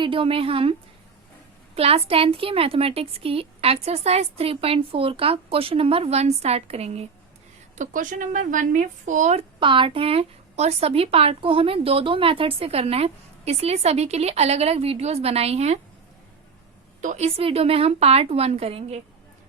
Video में हम class 10th की मैथमेटिक्स की एक्सरसाइज 3.4 का क्वेश्चन नंबर 1 स्टार्ट करेंगे। तो क्वेश्चन नंबर 1 में 4 पार्ट हैं और सभी पार्ट को हमें दो मेथड से करना है, इसलिए सभी के लिए अलग अलग वीडियोस बनाई हैं। तो इस वीडियो में हम पार्ट 1 करेंगे।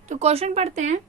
तो क्वेश्चन पढ़ते हैं।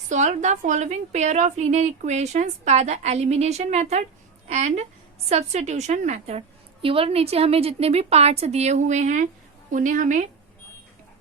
Solve the following pair of linear equations by the elimination method and substitution method. ऊपर नीचे हमें जितने भी पार्ट्स दिए हुए हैं उन्हें हमें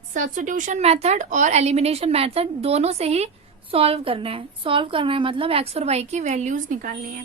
सब्स्टिट्यूशन मेथड और एलिमिनेशन मेथड दोनों से ही सॉल्व करना है मतलब एक्स और वाई की वैल्यूज निकालनी है।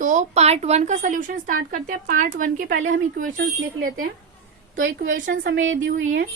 तो पार्ट 1 का सोल्यूशन स्टार्ट करते हैं। पार्ट 1 के पहले हम इक्वेशंस लिख लेते हैं। तो इक्वेशंस हमें दी हुई है,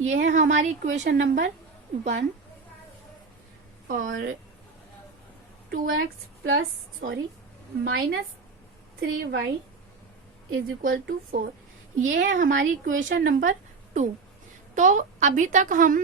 ये है हमारी इक्वेशन नंबर 1 और 2x minus 3y is equal to 4, ये है हमारी इक्वेशन नंबर 2। तो अभी तक हम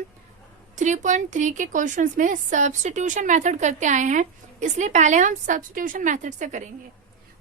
3.3 के क्वेश्चंस में सब्स्टिट्यूशन मेथड करते आए हैं, इसलिए पहले हम सब्स्टिट्यूशन मेथड से करेंगे।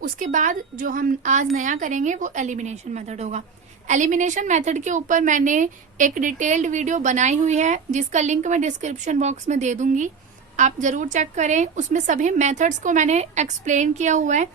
उसके बाद जो हम आज नया करेंगे वो एलिमिनेशन मेथड होगा। एलिमिनेशन मेथड के ऊपर मैंने एक डिटेल्ड वीडियो बनाई हुई है जिसका लिंक मैं डिस्क्रिप्शन बॉक्स में दे दूंगी, आप जरूर चेक करें। उसमें सभी मेथड्स को मैंने एक्सप्लेन किया हुआ है,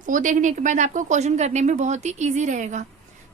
वो देखने के बाद आपको क्वेश्चन करने में बहुत ही इजी रहेगा।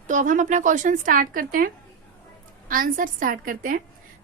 तो अब हम अपना क्वेश्चन स्टार्ट करते हैं, आंसर स्टार्ट करते हैं।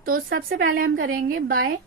तो सबसे पहले हम करेंगे बाय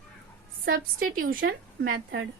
सब्स्टिट्यूशन मेथड।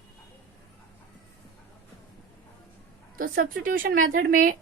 तो सब्स्टिट्यूशन मेथड में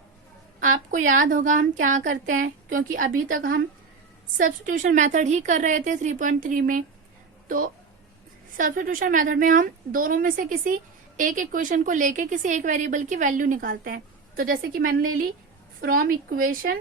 आपको याद होगा हम क्या करते हैं, क्योंकि अभी तक हम सब्स्टिट्यूशन मेथड ही कर रहे थे 3.3 में। तो सब्स्टिट्यूशन मेथड में हम दोनों में से किसी एक इक्वेशन को लेके किसी एक वेरिएबल की वैल्यू निकालते हैं। तो जैसे कि मैंने ले ली फ्रॉम इक्वेशन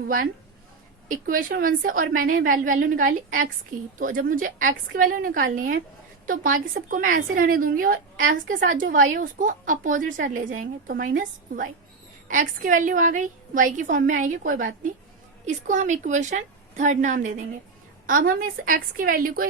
1 से और मैंने वैल्यू निकाली x की। तो जब मुझे x की वैल्यू निकालनी है तो बाकी सबको मैं ऐसे रहने दूंगी और x के साथ जो y है उसको अपोजिट साइड ले जाएंगे, तो माइनस y। x की वैल्यू आ गई, y की फॉर्म में आएगी, कोई बात नहीं, इसको हम इक्वेशन 3 नाम दे देंगे। अब हम इस x की वैल्यू को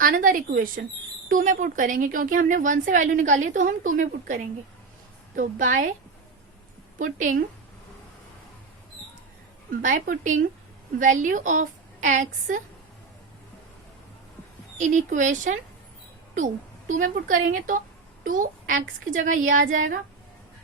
अनदर इक्वेशन 2 में पुट करेंगे, क्योंकि हमने 1 से वैल्यू निकाली है तो हम 2 में पुट करेंगे। तो by putting value of x in equation 2 में पुट करेंगे तो 2x की जगह ये आ जाएगा।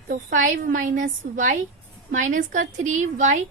तो 5 माइनस y माइनस का 3y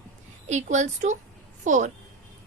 इक्वल्स टू 4।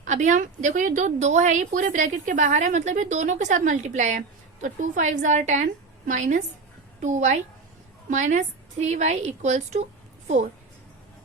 अभी हम देखो ये दो है, ये पूरे ब्रैकेट के बाहर है, मतलब ये दोनों के साथ मल्टीप्लाई है। तो 2 5 or 10 minus 2y minus 3y equals to 4।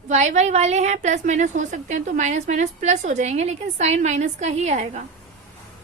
y वाले हैं, प्लस माइनस हो सकते हैं तो माइनस माइनस प्लस हो जाएंगे, लेकिन साइन माइनस का ही आएगा।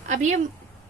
अब ये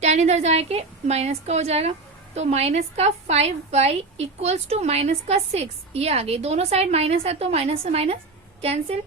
10 इधर जाके माइनस का हो जाएगा, तो माइनस का 5y इक्वल्स टू माइनस का 6, ये आ गई। दोनों साइड माइनस है तो माइनस से माइनस कैंसिल,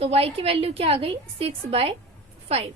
तो y की वैल्यू क्या आ गई 6/5।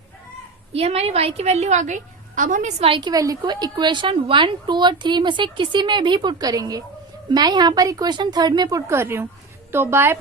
ये हमारी y की वैल्यू आ गई। अब हम इस y की वैल्यू को इक्वेशन 1, 2 और 3 में से किसी में भी पुट करेंगे। मैं यहाँ पर इक्वेशन 3 में पुट कर रही हूँ। तो by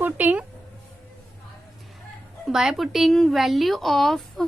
putting value of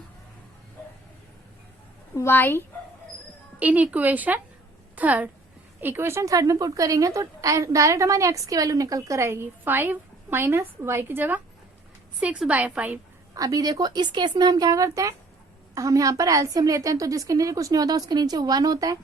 y in equation 3 में पुट करेंगे तो डायरेक्ट हमारी x की वैल्यू निकल कर आएगी 5 माइनस y की जगह 6/5। अभी देखो इस केस में हम क्या करते हैं, हम यहाँ पर एलसीएम लेते हैं, तो जिसके नीचे कुछ नहीं होता उसके नीचे 1 होता है।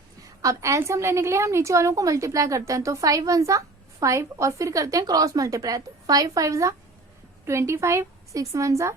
अब एलसीएम लेने के लिए हम नीचे वालों को मल्टीप्लाई करते हैं, तो 5 1 जा 5 और फिर करते हैं क्रॉस मल्टीप्लाई, तो 5 5 जा 25, 6 1 जा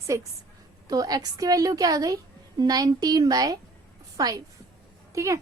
6। तो x की वैल्यू क्या आ गई 19/5। ठीक है,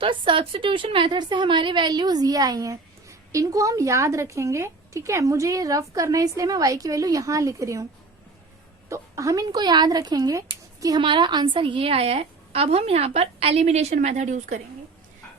तो सब्स्टिट्यूशन मेथड से हमारी वैल्यूज ये आई हैं, इनको हम याद रखेंगे। ठीक है, मुझे ये रफ करना है इसलिए मैं y की वैल्यू यहाँ लिख रही हूँ। तो हम इनको याद रखेंगे कि हमारा आंसर ये आया है। अब हम यहाँ पर एलिमिनेशन मेथड यूज करेंगे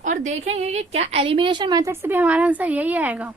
और देखेंगे कि क्या एलिमिनेशन मेथड से भी हमारा आंसर यही आएगा।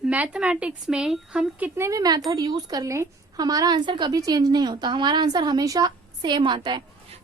मैथमेटिक्स में हम कितने भी मेथड यूज कर लें हमारा आंसर कभी चेंज नहीं होता, हमारा आंसर हमेशा सेम आता है।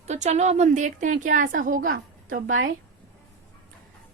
तो चलो अब हम देखते हैं क्या ऐसा होगा। तो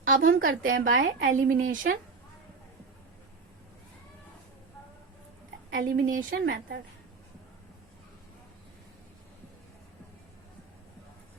अब हम करते हैं by elimination method.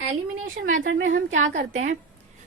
Elimination method में हम क्या करते हैं,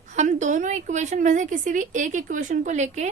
हम दोनों इक्वेशन में से किसी भी एक इक्वेशन को लेके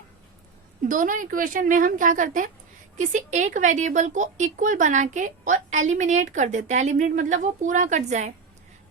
दोनों इक्वेशन में हम क्या करते हैं किसी एक वेरिएबल को इक्वल बना के और एलिमिनेट कर देते हैं। एलिमिनेट मतलब वो पूरा कट जाए,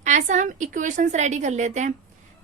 ऐसा हम इक्वेशंस रेडी कर लेते हैं।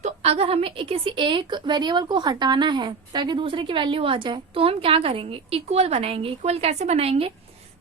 तो अगर हमें किसी एक वेरिएबल को हटाना है ताकि दूसरे की वैल्यू आ जाए, तो हम क्या करेंगे, इक्वल बनाएंगे। इक्वल कैसे बनाएंगे,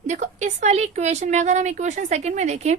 देखो इस वाली इक्वेशन में अगर हम इक्वेशन सेकंड में देखें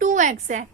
2x है,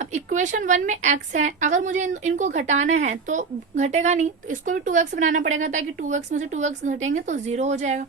अब इक्वेशन 1 में x है, अगर मुझे इनको घटाना है तो घटेगा नहीं, तो इसको भी 2x बनाना पड़ेगा ताकि 2x में से 2x घटेंगे तो 0 हो जाएगा।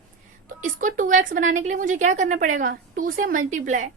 तो इसको 2x बनाने के लिए मुझे क्या करना पड़ेगा, 2 से मल्टीप्लाई।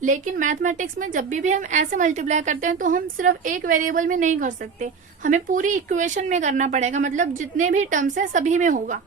लेकिन मैथमेटिक्स में जब भी हम ऐसे मल्टीप्लाई करते हैं तो हम सिर्फ एक वेरिएबल में नहीं कर सकते, हमें पूरी इक्वेशन में करना पड़ेगा, मतलब जितने भी टर्म्स है सभी में होगा।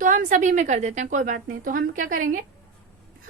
तो हम सभी में कर देते हैं, कोई बात नहीं। तो हम क्या करेंगे,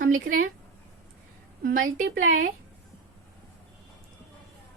हम लिख रहे हैं multiply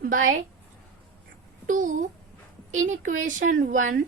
by 2 in equation 1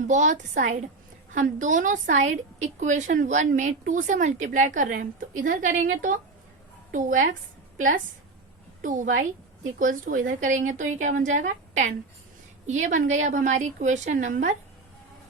both side. हम दोनों साइड इक्वेशन 1 में 2 से मल्टीप्लाई कर रहे हैं। तो इधर करेंगे तो 2x plus 2y equals to, इधर करेंगे तो ये क्या बन जाएगा 10। ये बन गई अब हमारी इक्वेशन नंबर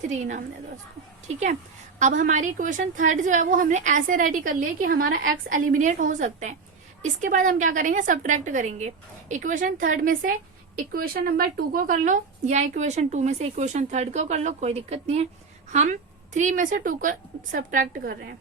3, नाम दे दो इसको, ठीक है। अब हमारी इक्वेशन थर्ड जो है वो हमने ऐसे रेडी कर लिया कि हमारा x एलिमिनेट हो सकता है। इसके बाद हम क्या करेंगे, सब्ट्रैक्ट करेंगे। इक्वेशन थर्ड में से इक्वेशन नंबर 2 को कर लो, या इक्वेशन 2 में से इक्वेशन थर्ड को कर लो, कोई दिक्कत नहीं है। हम 3 में से 2 को सब्ट्रैक्ट कर रहे हैं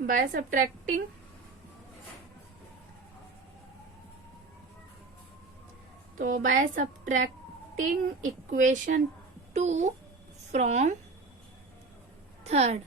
बाय सब्ट्रैक्टिंग तो by subtracting equation 2 from third.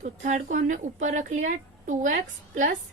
तो थर्ड को हमने ऊपर रख लिया, 2x plus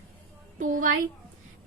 2y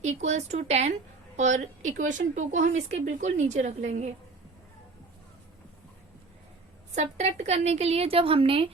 equals to 10, और इक्वेशन 2 को हम इसके बिल्कुल नीचे रख लेंगे। सब्ट्रैक्ट करने के लिए जब हमने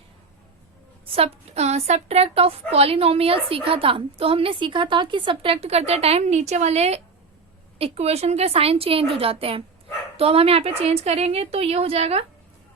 सब्ट्रैक्ट ऑफ पॉलिनोमियल सीखा था, तो हमने सीखा था कि सब्ट्रैक्ट करते टाइम नीचे वाले इक्वेशन के साइन चेंज हो जाते हैं। तो अब हम यहाँ पे चेंज करेंगे तो ये हो जाएगा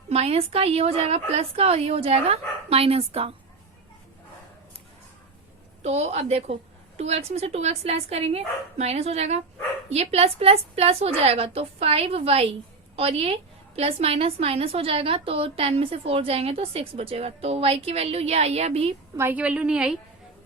माइनस का, ये हो जाएगा प्लस का, और ये हो जाएगा माइनस का। तो अब देखो 2x में से 2x लेस करेंगे, माइनस हो जाएगा, ये प्लस प्लस प्लस हो जाएगा तो 5y, और ये प्लस माइनस माइनस हो जाएगा तो 10 में से 4 जाएंगे तो 6 बचेगा। तो y की वैल्यू ये आई है, अभी y की वैल्यू नहीं आई।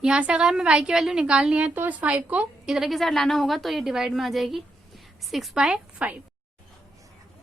यहाँ से अगर हमें y की वैल्यू निकालनी है तो इस 5 को इधर के साथ लाना होगा, तो ये डिवाइड में आ जाएगी 6/5।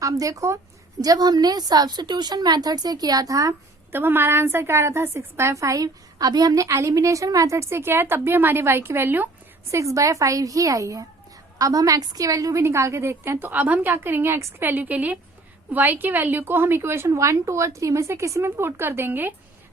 अब देखो जब हमने सब्स्टिट्यूशन मेथड से किया था तब हमारा आंसर क्या आ रहा था 6/5। अभी हमने एलिमिनेशन मेथड से किया है तब भी हमारी y की वैल्यू 6/5 ही आई है। अब हम x की वैल्यू भी निकाल के देखते हैं। तो अब हम क्या करेंगे, x की वैल्यू के लिए y की वैल्यू को हम इक्वेशन 1, 2 और 3 में से किसी में पुट कर देंगे।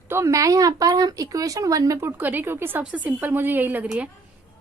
तो मैं यहाँ पर हम इक्वेशन 1 में पुट कर रही हूँ क्योंकि सबसे सिंपल मुझे यही लग रही है।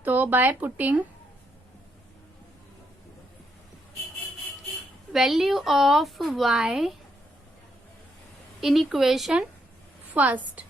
तो by putting value of y in equation first,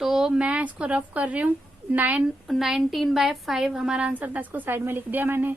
तो मैं इसको रफ कर रही हूँ। 19/5 हमारा आंसर था, इसको साइड में लिख दिया मैंने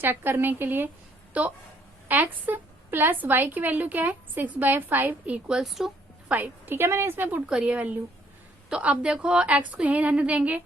चेक करने के लिए। तो x प्लस y की वैल्यू क्या है 6/5 इक्वल्स टू 5, ठीक है, मैंने इसमें पुट करी है वैल्यू। तो अब देखो x को यही रहने देंगे,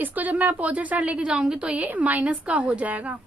इसको जब मैं अपोजिट साइड लेके जाऊंगी तो ये माइनस का हो जाएगा।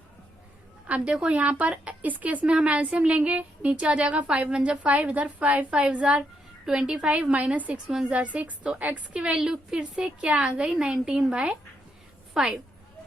अब देखो यहाँ पर इस केस में हम एलसीएम लेंगे, नीचे आ जाएगा 5 1 = 5, इधर 5 5 = 25 माइनस 6 1 = 6। तो x की वैल्यू फिर से क्या आ गई 19/5।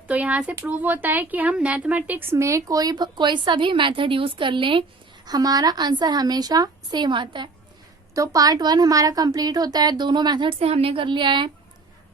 तो यहाँ से प्रूव होता है कि हम मैथमेटिक्स में कोई सा भी मेथड यूज कर लें, हमारा आंसर हमेशा सेम आता है। तो पार्ट 1 हमारा कंप्लीट होता है, दोनों मेथड से हमने कर लिया है।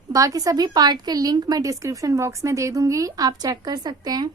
बाकी सभी पार्ट के लिंक मैं डिस्क्रिप्शन बॉक्स में दे दूंगी, आप चेक कर सकते हैं।